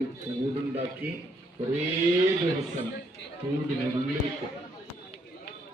കൂടുണ്ടാക്കി കുറേ ദിവസം കൂടിനുള്ളിൽ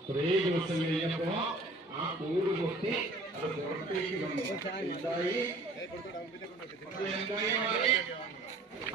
കുറേ ദിവസം കഴിഞ്ഞപ്പോ ആ കൂട് പൊട്ടി അത് പുറത്തേക്ക് വന്നു. എന്തായി?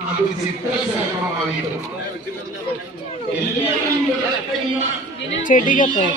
അത് ചിത്രശലഭമായിരുന്നു. ചെടിയൊക്കെ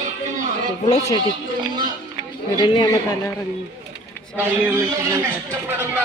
ചെടി ഇതിനെയാണ് തലയിറങ്ങി ഇഷ്ടപ്പെടുന്ന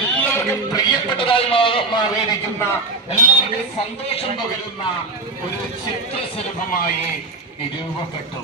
എല്ലാവർക്കും പ്രിയപ്പെട്ടതായി മാറിയിരിക്കുന്ന എല്ലാവർക്കും സന്തോഷം പകരുന്ന ഒരു ചിത്രശലഭമായി രൂപപ്പെട്ടു.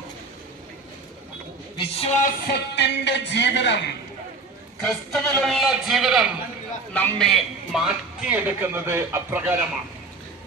വിശ്വാസത്തിന്റെ ജീവിതം, ക്രിസ്തുവിലുള്ള ജീവിതം നമ്മെ മാറ്റിയെടുക്കുന്നത് അപ്രകാരമാണ്.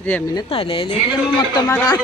രമിന് തലയിലേക്ക് മൊത്തമാകാൻ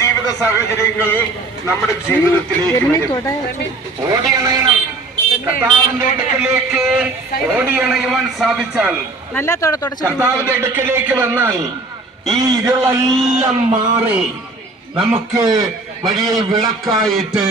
ജീവിത സാഹചര്യങ്ങൾ നമ്മുടെ ജീവിതത്തിലേക്ക് ഓടിയണയണം. കർത്താവിന്റെ അടുക്കലേക്ക് ഓടിയണയുവാൻ സാധിച്ചാൽ, കർത്താവിന്റെ അടുക്കലേക്ക് വന്നാൽ ഈ ഇരുളെല്ലാം മാറി നമുക്ക് വഴിയിൽ വിളക്കായിട്ട്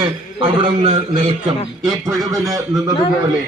അവിടുന്ന് നിൽക്കും. ഈ പുഴുവിന് നിന്നതുപോലെ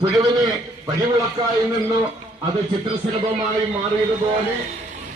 പുഴുവിന് വഴിവിളക്കായി നിന്നു, അത് ചിത്രശലഭമായി മാറിയതുപോലെ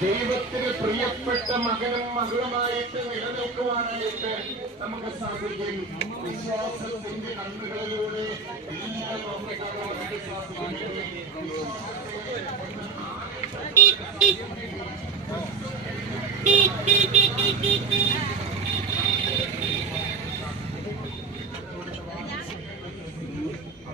ദൈവത്തിന് പ്രിയപ്പെട്ട മകനും മകളുമായിട്ട് നിലനിൽക്കുവാനായിട്ട് നമുക്ക് സാധിക്കും. വിശ്വാസത്തിന്റെ കണ്ണുകളിലൂടെ എല്ലാം നമുക്ക് കാണാനായിട്ട് സാധിക്കും.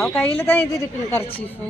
അവ കയ്യില് തന്നെ ഇതിരിക്കുന്നു കർച്ചീഫ്.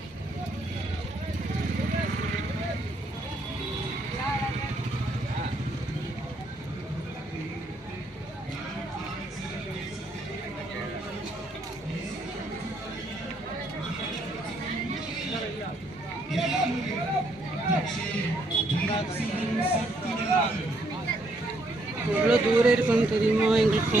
எவ்வளோ தூரம் இருக்குன்னு தெரியுமா எங்களுக்கு?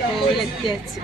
கோவில் எத்தியாச்சு.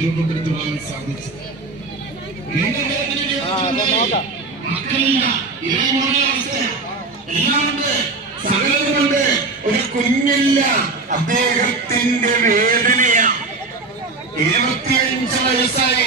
രൂപപ്പെടുത്തുവാൻ സാധിച്ചു. സകലതുകൊണ്ട് ഒരു കുഞ്ഞില്ല, അദ്ദേഹത്തിന്റെ വേദനയാണ്. 75 വയസ്സായി,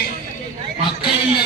മക്കളില്ല,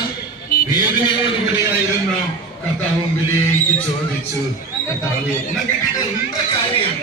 വേദനയോടുകൂടിയായിരുന്നു. കർത്താവ് മുമ്പിലേക്ക് ചോദിച്ചു, കർത്താവേ എന്താ കാര്യം,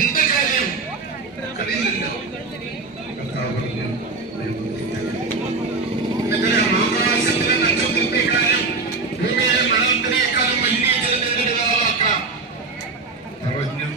എന്താ കാര്യം അറിയില്ലല്ലോ. കർത്താവ് പറഞ്ഞു, ആകാശത്തിലെ നക്ഷത്രത്തെക്കാളും ഭൂമിയിലെ മണത്തിനേക്കാളും വലിയ ജലനിധികളാക്കാം പറഞ്ഞു.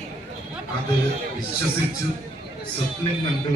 അത് വിശ്വസിച്ചു, സ്വപ്നം കണ്ടു.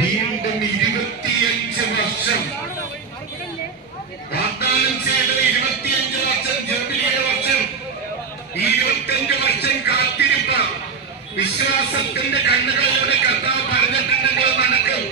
വീണ്ടും 25 വർഷം വാഗ്ദാനം ചെയ്തത്, 25 വർഷം ജൂബിലിയുടെ വർഷം, 25 വർഷം കാത്തിരിപ്പ. വിശ്വാസത്തിന്റെ കണ്ണുകളിലൂടെ കർത്താവ് പറഞ്ഞിട്ടുണ്ടെങ്കിൽ നടക്കും.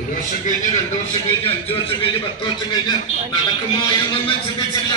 1 വർഷം കഴിഞ്ഞ്, 2 വർഷം കഴിഞ്ഞ്, 5 വർഷം കഴിഞ്ഞ്, 10 വർഷം കഴിഞ്ഞ് നടക്കുമോ എന്നൊന്നും ചിന്തിച്ചില്ല.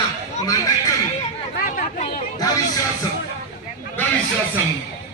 നടക്കും. വിശ്വാസം, വിശ്വാസം.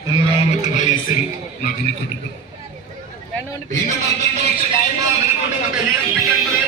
100ാമത്തെ വയസ്സിൽ മകനെ കൊടുക്കും. പിന്നെ 12 വർഷം കഴിയുമ്പോൾ അവനെ കൊണ്ട് ബലിയർപ്പിക്കേണ്ടത്